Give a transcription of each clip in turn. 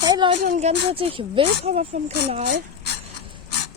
Hey Leute und ganz herzlich willkommen auf dem Kanal.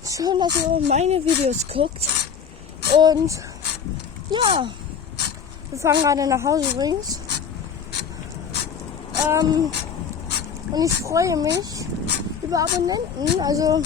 Schön, dass ihr meine Videos guckt. Und ja, wir fahren gerade nach Hause übrigens. Und ich freue mich über Abonnenten. Also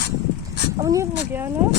abonniert mir gerne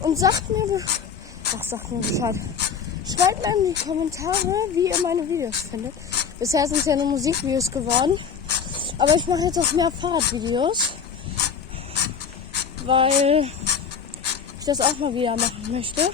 und sagt mir Bescheid. Schreibt mir in die Kommentare, wie ihr meine Videos findet. Bisher sind es ja nur Musikvideos geworden. Aber ich mache jetzt auch mehr Fahrradvideos, weil ich das auch mal wieder machen möchte.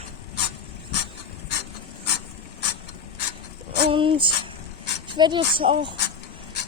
Und ich werde jetzt auch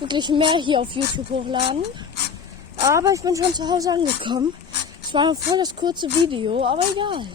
wirklich mehr hier auf YouTube hochladen. Aber ich bin schon zu Hause angekommen. Es war voll das kurze Video, aber egal.